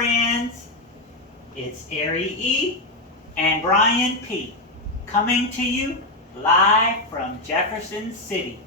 friends, it's Ari E. and Brian P. coming to you live from Jefferson City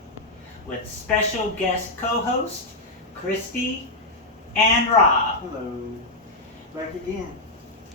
with special guest co-host Kristy and Rob. Hello. Back again.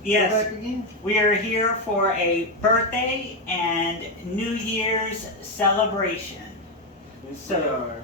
Yes, Back again. we are here for a birthday and New Year's celebration. Yes, So, we are.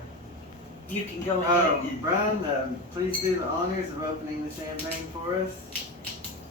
You can go ahead and... Brian, please do the honors of opening the champagne for us.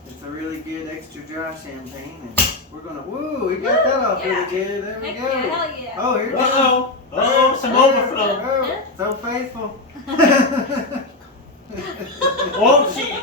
It's a really good extra dry champagne, and we're gonna. Woo! We got that off really good. There we Heck go. yeah, hell yeah. Oh, here we go. Uh-oh, some overflow. Oh, so faithful. Oh, shit.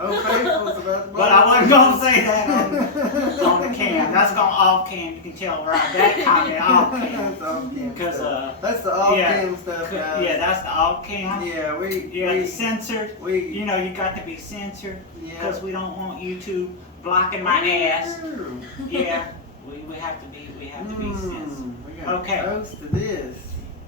Oh, faithful's about to. But I wasn't going to say that on the cam. That's going off cam. You can tell right that comment off cam. That's off cam. Because that's the off yeah, cam stuff, guys. yeah, that's the off cam. Yeah, the censored. we You know, you got to be censored yeah. because we don't want YouTube blocking my ass. Ooh. Yeah, we have to be censored. We're gonna Okay. toast to this.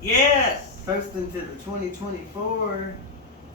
Yes. Toasting to the 2024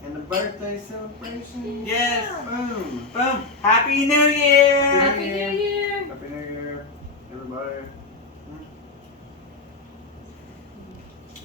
and the birthday celebration. Yes. Boom. Boom. Happy New Year. Happy New Year! Happy New Year, everybody.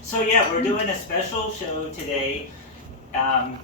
So yeah, we're doing a special show today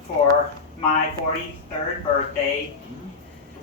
for my 43rd birthday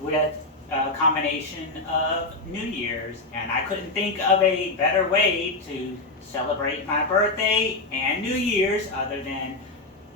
with a combination of New Year's, and I couldn't think of a better way to celebrate my birthday and New Year's other than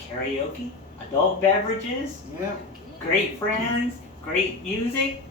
karaoke, adult beverages, Yep. great friends, great music.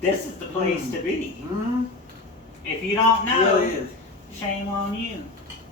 This is the place to be. Mm-hmm. If you don't It know, really is. shame on you.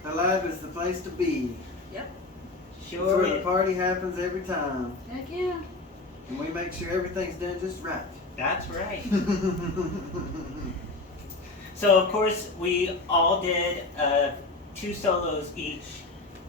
The lab is the place to be. Yep. It's Sure where the is. party happens every time. Heck yeah. And we make sure everything's done just right. That's right. So of course we all did 2 solos each,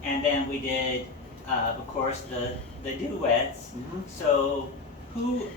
and then we did of course the duets. Mhm. So who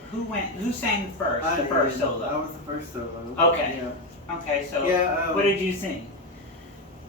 sang first? I The did. first I solo. was the first solo. Okay. Yeah. Okay, so Yeah, what did you sing?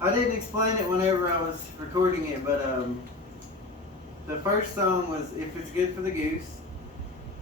I didn't explain it whenever I was recording it, but the first song was "If It's Good for the Goose."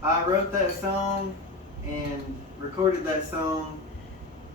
I wrote that song and recorded that song.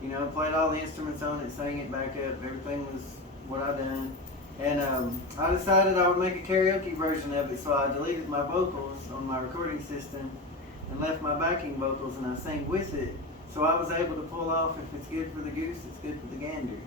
You know, played all the instruments on it, sang it back up. Everything was what I done. And I decided I would make a karaoke version of it, so I deleted my vocals on my recording system and left my backing vocals, and I sang with it. So I was able to pull off "If It's Good for the Goose, It's Good for the Gander."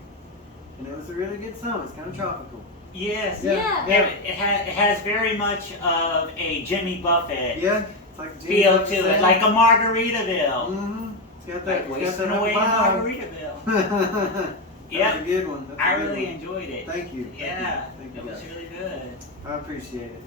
And it was a really good song. It's kind of tropical. Yes. Yeah. It has very much of a Jimmy Buffett Yeah, it's like a feel to it, like a Margaritaville. Mm-hmm. It's got that. Like It's got wasting that away in vibe. Margaritaville. That was a good one. That's a I good really one. enjoyed it. Thank you. Yeah, Thank you. it was really good. I appreciate it.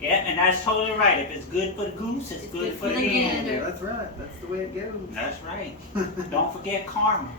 Yeah, and that's totally right. If it's good for the goose, it's good for the gander. gander. That's right. That's the way it goes. That's right. Don't forget karma.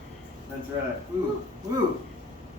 That's right. Woo, woo.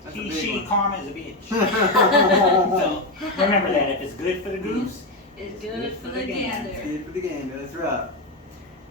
That's a big one. Karma is a bitch. So remember that. If it's good for the goose, It's good for the gander. It's good for the gander. That's right.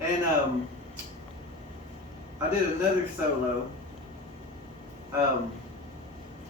And I did another solo.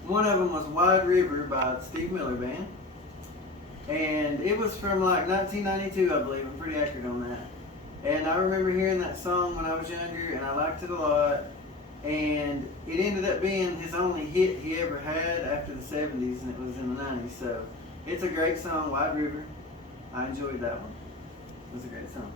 One of them was "Wide River" by the Steve Miller Band, and it was from like 1992, I believe. I'm pretty accurate on that. And I remember hearing that song when I was younger, and I liked it a lot. And it ended up being his only hit he ever had after the 70s, and it was in the 90s. So it's a great song, "Wide River." I enjoyed that one. It was a great song.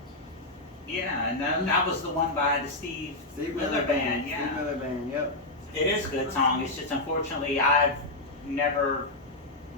yeah, and that was the one by the Steve Miller Band. Yeah, Steve Miller Band, yep. it is a good song. It's just unfortunately I've never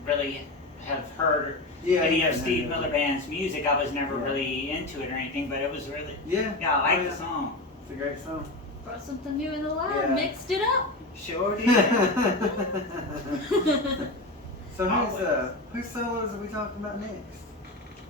really have heard any of Steve Miller Band's music. I was never really into it or anything, but it was really Yeah. I like Oh, the song. It's a great song. Brought something new in the lab. Yeah. Mixed it up. Sure did. So whose solos are we talking about next?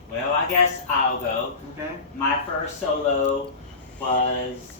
Well, I guess I'll go. Okay. My first solo was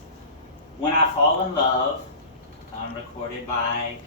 "When I Fall in Love," recorded by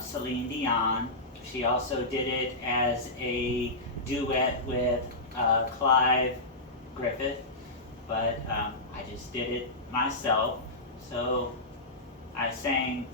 Celine Dion. She also did it as a duet with Clive Griffith, but I just did it myself. So I sang,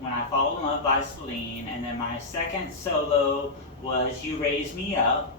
When I Fall in Love by Celine, and then my second solo was You Raise Me Up,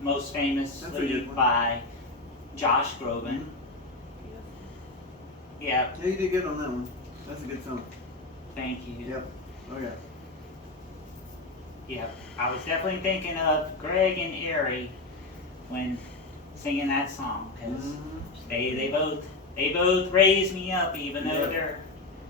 most That's a famously good one. by Josh Groban. Yeah, Yeah, you did good on that one. That's a good song. thank you. Yep. Okay. Yep, I was definitely thinking of Greg and Ari when singing that song, because Mhm. they both raise me up, even though Yep.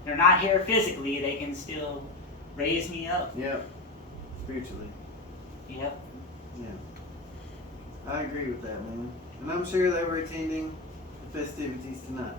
they're not here physically. They can still raise me up. Yep. Spiritually. Yep. Yeah. I agree with that, man. And I'm sure they were attending the festivities tonight.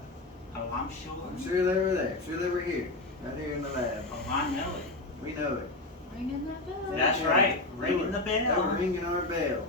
Oh, I'm sure. I'm sure they were there. Sure they were here. Right here in the lab. Oh, I know it. We know it. Ringing that bell. That's right. Ringing the They were bell. ringing our bell.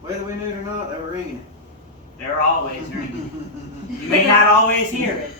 Whether we knew it or not, they were ringing They're always it. ringing. You may not always hear it,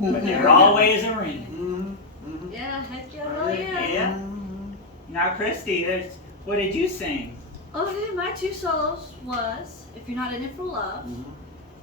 but they're always a ringing. Mhm. Yeah, heck yeah, Are oh they? yeah. Yeah. Mhm. Now, Kristy, what did you sing? Okay, my two solos was If You're Not In It For Love. Mhm.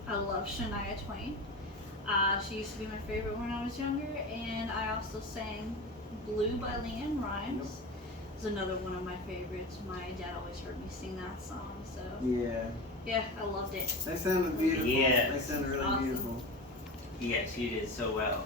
I love Shania Twain. She used to be my favorite when I was younger, and I also sang Blue by Leanne Rimes. It's another one of my favorites. My dad always heard me sing that song, so Yeah. yeah, I loved it. They sounded beautiful. Yes. They sounded really Awesome. beautiful. Yes, you did so well.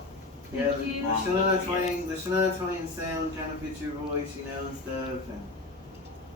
Yeah, Thank the you. Shania Twain sound kind of fits your voice, and stuff.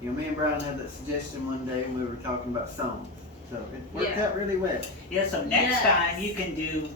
And me and Brian had that suggestion one day when we were talking about songs, so it worked Yeah. out really well. Yeah, so next Yes. time you can do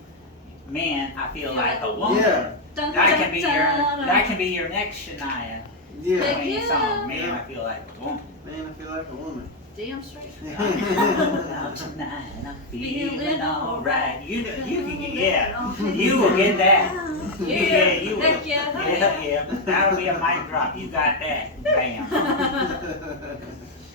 Man, I Feel Like a Woman. Yeah. Dun, That dun, can be dun, that can be your next Shania Yeah, Heck Twain yeah. song. Man, Yeah. I Feel Like a Woman. man, I feel like a woman. Damn straight. Out tonight, I'm feeling alright. You can you will get that. Yeah, you will. Heck yeah. Yeah. That'll be a mic drop. You got that. Bam.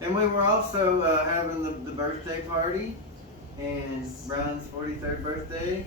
And we were also having the birthday party, and Brian's 43rd birthday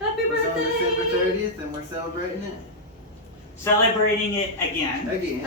Happy was on December birthday! 30th, and we're celebrating it Celebrating it again. again.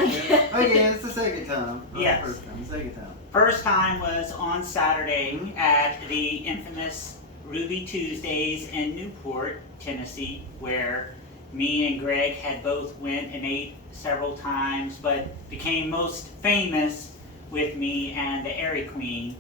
Again, it's the second time. Not Yes. the first time, the second time. First time was on Saturday at the infamous Ruby Tuesdays in Newport, Tennessee, where me and Greg had both went and ate several times, but became most famous with me and the Airy Queen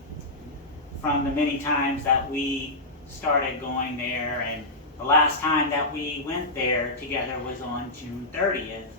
from the many times that we started going there. And the last time that we went there together was on June 30th,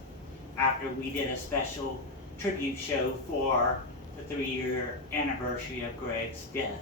after we did a special tribute show for the 3-year anniversary of Greg's death.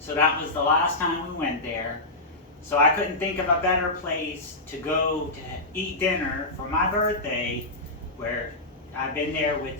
So that was the last time we went there. So I couldn't think of a better place to go to eat dinner for my birthday, where I've been there with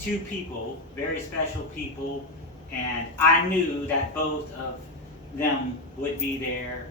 2 people, very special people, and I knew that both of them would be there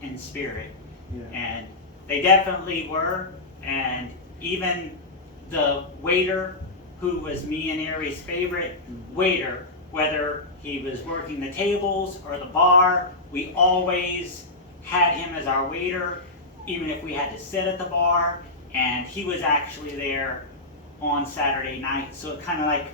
in spirit. Yeah. And they definitely were, and even the waiter, who was me and Ari's favorite waiter, whether he was working the tables or the bar, we always had him as our waiter, even if we had to sit at the bar. And he was actually there on Saturday night, so it kind of like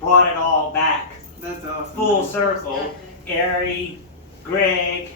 brought it all back That's awesome. full man. circle. Ari, Greg,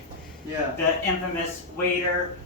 Yeah. the infamous waiter.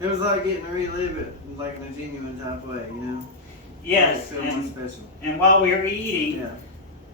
It was like getting to relive it, like in a genuine type way, Yes, It was so much and, special. and while we were eating, Yeah.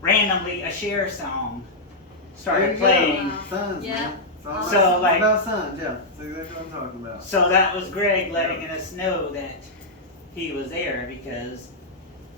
randomly a Cher song There started you go. playing. Sons, Yeah. man. It's all So, about, like- it's about sons, yeah. That's exactly what I'm talking about. So that was Greg letting us know that he was there, because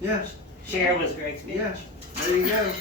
Yeah. Cher was Greg's bitch. Yeah. There you go.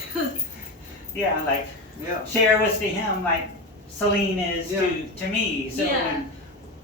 Yeah, like Yeah. Cher was to him like Celine is Yeah. to me. So Yeah. when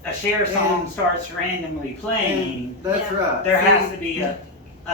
a Cher song And- starts randomly playing, And that's Yeah. right. there See, has to be a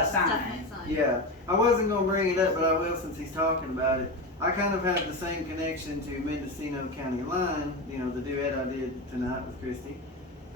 sign. Definitely sign. Yeah. I wasn't going to bring it up, but I will since he's talking about it. I kind of have the same connection to Mendocino County Line, the duet I did tonight with Kristy.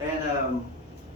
And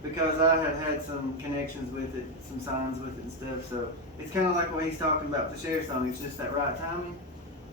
because I had some connections with it, some signs with it and stuff, so it's kind of like what he's talking about with the Cher song. It's just that right timing.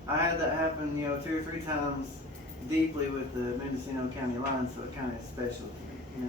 I had that happen, 2 or 3 times deeply with the Mendocino County Line, so it kind of is special to me.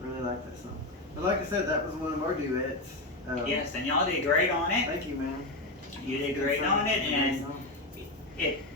Really like that song. But like I said, that was one of our duets. Yes, and y'all did great on it. Thank you, man. You did great on it, Great and song.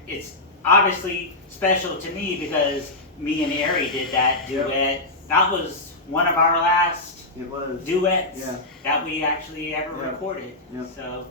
it's obviously special to me because me and Ari did that duet. That was one of our last It was. duets Yeah. that we actually ever Yeah. recorded. Yeah. So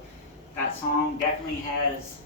that song definitely has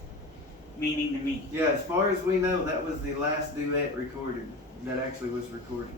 meaning to me. Yeah, as far as we know, that was the last duet recorded that actually was recorded.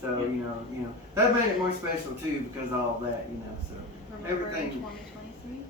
So Yeah. you know that made it more special too because of all that, you know. So Remember everything. in 2023?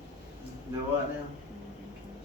The what now?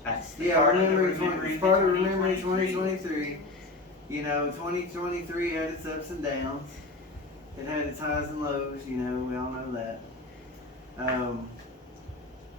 That's the Yeah, part of the remembering it's part of remembering 2023. 2023. You know, 2023 had its ups and downs. It had its highs and lows. You know, we all know that.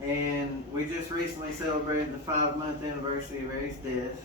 And we just recently celebrated the 5-month anniversary of Aries' death,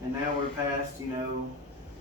and now we're past, you know,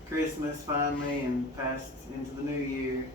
Christmas finally, and past into the new year.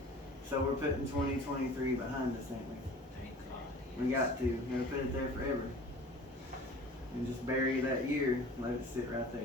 So we're putting 2023 behind us, ain't we? Thank God. We got to. You know, put it there forever. And just bury that year, let it sit right there.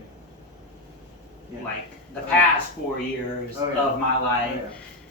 Yeah. Like the Oh, past 4 years Oh, yeah. of my life, Yeah.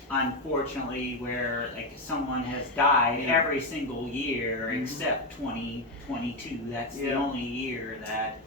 unfortunately, where like someone has died Yeah. every single year Mhm. except 2022. That's the Yeah. only year that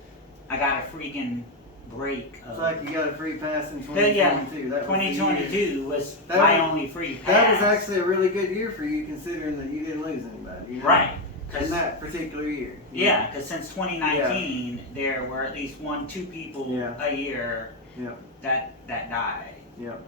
I got a freaking break of. It's like you got a free pass in But yeah, 2022. That was the year. 2022 was That my was- only free pass. That was actually a really good year for you, considering that you didn't lose anybody. You know? right. In 'Cause- that particular year. yeah, because since 2019, there were at least 1-2 people Yeah. a year Yep. that died. Yep.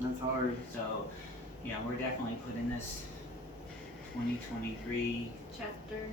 That's hard. So, you know, we're definitely putting this 2023. Chapter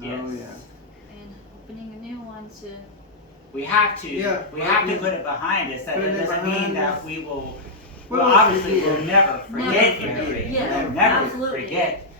Yes. Oh yeah. and opening a new one to We have to. Yeah, We have to yeah. put it behind us. That Putting it doesn't mean behind that us. we will. We Well, won't obviously, forget. we'll never forget Never forget. everything. Yeah, We'll never absolutely. forget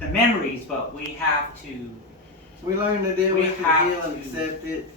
the memories, but we have to. We learn to deal We with it, have heal, and to. accept it.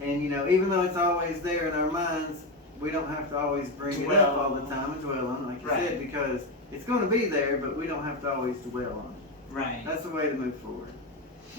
And you know, even though it's always there in our minds, we don't have to always bring it up all the time and dwell on it, like you Right. said, because it's going to be there, but we don't have to always dwell on it. Right. That's the way to move forward.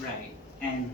Right. And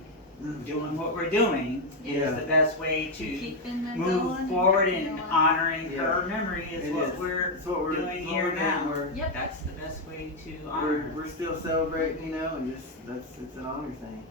doing what we're doing is Yeah. the best way to keeping them move going. forward and and going. honoring Yeah. her memory is It what is. we're That's what we're doing here doing. now. Yep. That's the best way to honor. We're still celebrating, you know, and just it's an honor thing.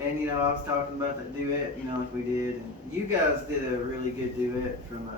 And you know, I was talking about that duet, you know, like we did, and you guys did a really good duet from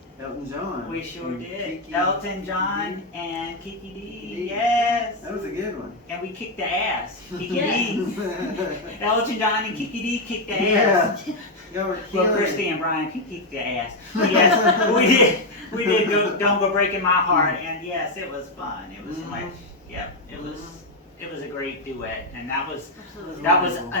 Elton John. We sure and did. Kiki. Elton John and Kiki D. Kiki. Yes. That was a good one. And we kicked the ass. Kiki Yes. D. Elton John and Kiki D kicked the Yeah. ass. Y'all were Well, killing Kristy it. and Brian kicked the ass. But yes, we did. We did. Don't go breaking my heart. And yes, it was fun. It was Mhm. like, yep. It was. It was a great duet, and that was Absolutely. that was Wonderful.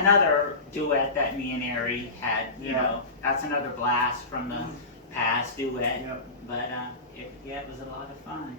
another duet that me and Ari had. You Yeah. know, that's another blast from the past duet. Yep. But it was a lot of fun.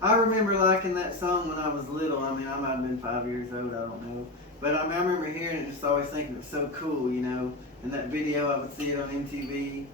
I remember liking that song when I was little. I mean, I might have been 5 years old. I don't know. But I mean, I remember hearing it and just always thinking it was so cool, you know. In that video, I would see it on MTV,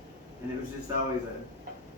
and it was just always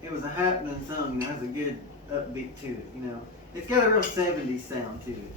it was a happening song. You know, it has a good upbeat to it. You know, it's got a real '70s sound to it.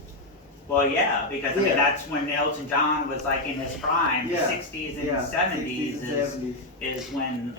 Well, yeah, because I mean Yeah. that's when Elton John was like in his prime. Yeah. The 60s and Yeah, 70s 60s and 70s. is when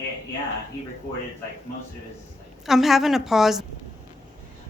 he recorded like most of his. Like, I'm having a pause.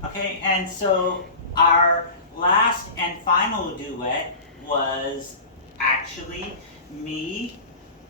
okay, and so our last and final duet was actually me,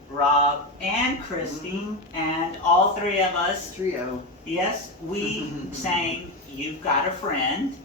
Rob, and Kristy, Mhm. and all three of us. Trio. Yes, we sang "You've Got a Friend,"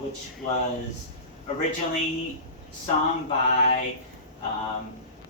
which was originally sung by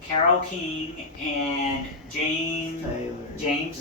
Carole King and James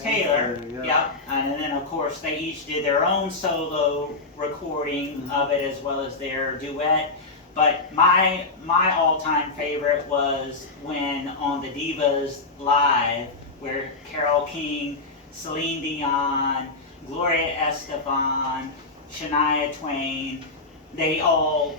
Taylor. Yeah. Yep. And then of course they each did their own solo recording Mhm. of it as well as their duet. But my all-time favorite was when on the Divas Live, where Carole King, Celine Dion, Gloria Estefan, Shania Twain, they all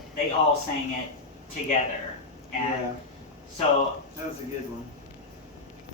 sang it together. And Yeah, so that was a good one.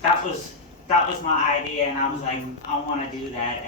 that was my idea, and I was like, I want to do that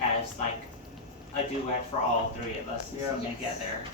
as like a duet for all three of us to Yeah. sing Yes. together.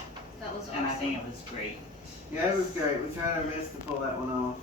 That was awesome. And I think it was great. Yeah, it was great. We tried our best to pull that one off.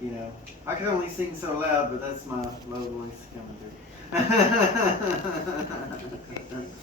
You know, I could only sing so loud, but that's my low voice coming through.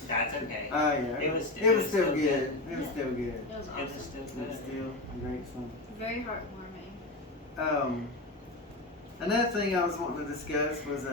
That's okay. Oh yeah, It was still good. It was still good. Yeah. It was It was It was awesome. still It was good. still a great song. Very heartwarming. Another thing I was wanting to discuss was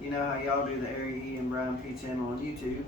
You know how y'all do the Ari E and Brian P channel on YouTube,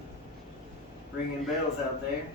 ringing bells out there.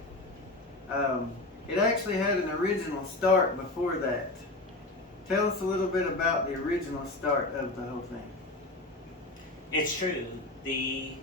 It actually had an original start before that. Tell us a little bit about the original start of the whole thing. It's true. The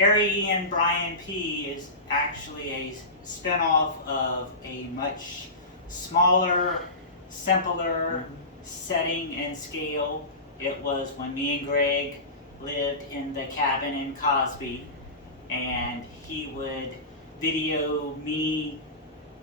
Ari and Brian P is actually a spinoff of a much smaller, simpler setting and scale. It was when me and Greg lived in the cabin in Cosby, and he would video me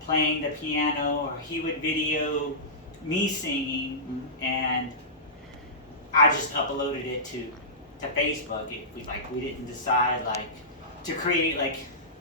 playing the piano, or he would video me singing, and I just uploaded it to Facebook. We didn't decide to create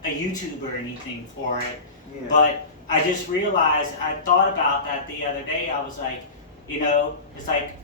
a YouTube or anything for it. Yeah. But I just realized, I thought about that the other day. I was like, it's like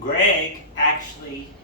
Greg actually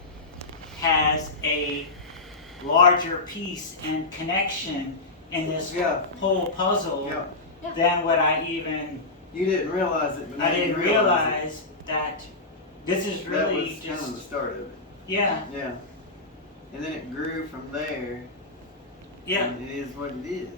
has a larger piece and connection in this whole puzzle than what I even. You didn't realize it, but now I didn't you realize that this is really that was kind of the start of it. Yeah. Yeah. And then it grew from there. Yeah. And it is what it is.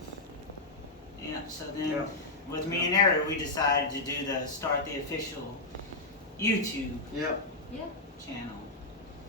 Yeah. So then, with me and Eric, we decided to start the official YouTube channel.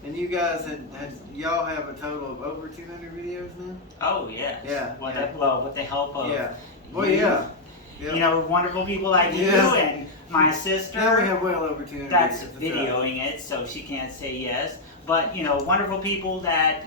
And you guys y'all have a total of over 200 videos now? Oh yeah. Yeah. With the help of Well, you, yeah. Wonderful people like you and my sister. Now we have well over 200 That's videos. videoing it, so she can't say yes. But wonderful people that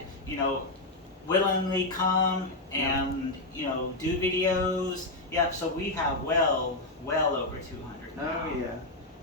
willingly come and do videos. Yeah, so we have well over 200 now. Oh yeah.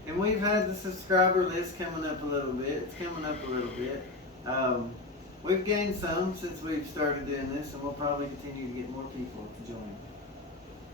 And we've had the subscriber list coming up a little bit. It's coming up a little bit. We've gained some since we've started doing this, and we'll probably continue to get more people to join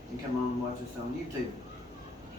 and come on and watch us on YouTube.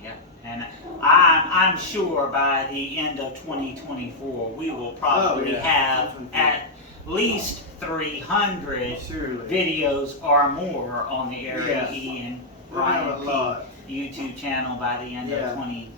Yeah, and I'm sure by the end of 2024 we will probably have at least 300 videos or more on the Area E and Brian P YouTube channel by the end of 2024.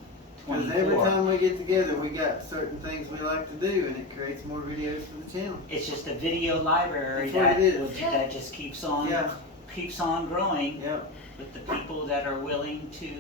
Because every time we get together, we got certain things we like to do, and it creates more videos for the channel. It's just a video library that just keeps on growing with the people that are willing to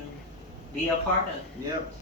be a part of it. Yep.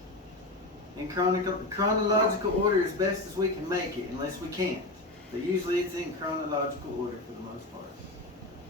In chronological order as best as we can make it, unless we can't. But usually it's in chronological order for the most part.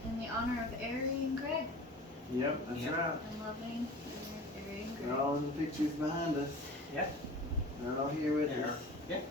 In the honor of Ari and Greg. Yep, that's right. I'm loving Ari and Greg. They're all in the pictures behind us. Yep. They're all here with us. Yep.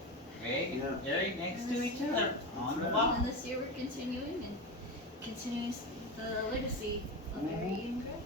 Very next to each other on the And wall. then this year we're continuing the legacy of Ari and Greg.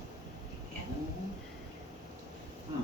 Yeah.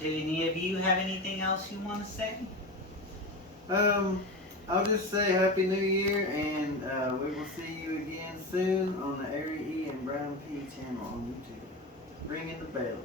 Do any of you have anything else you want to say? I'll just say Happy New Year, and we will see you again soon on the Ari E and Brian P channel on YouTube. Ringing the bells.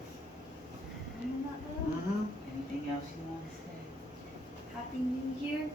Ringing that bell? Anything else you want to say? Happy New Year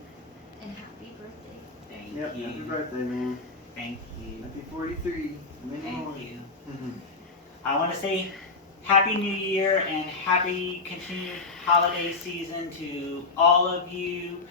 and happy birthday. Thank Yep, you. happy birthday, man. Thank you. Happy 43. Many more. Thank you. I want to say Happy New Year and happy continued holiday season to all of you.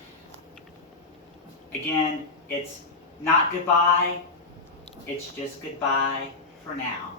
Again, it's not goodbye, it's just goodbye for now.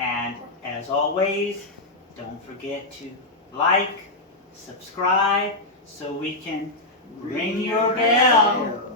And as always, don't forget to like, subscribe, so we can ring your bell.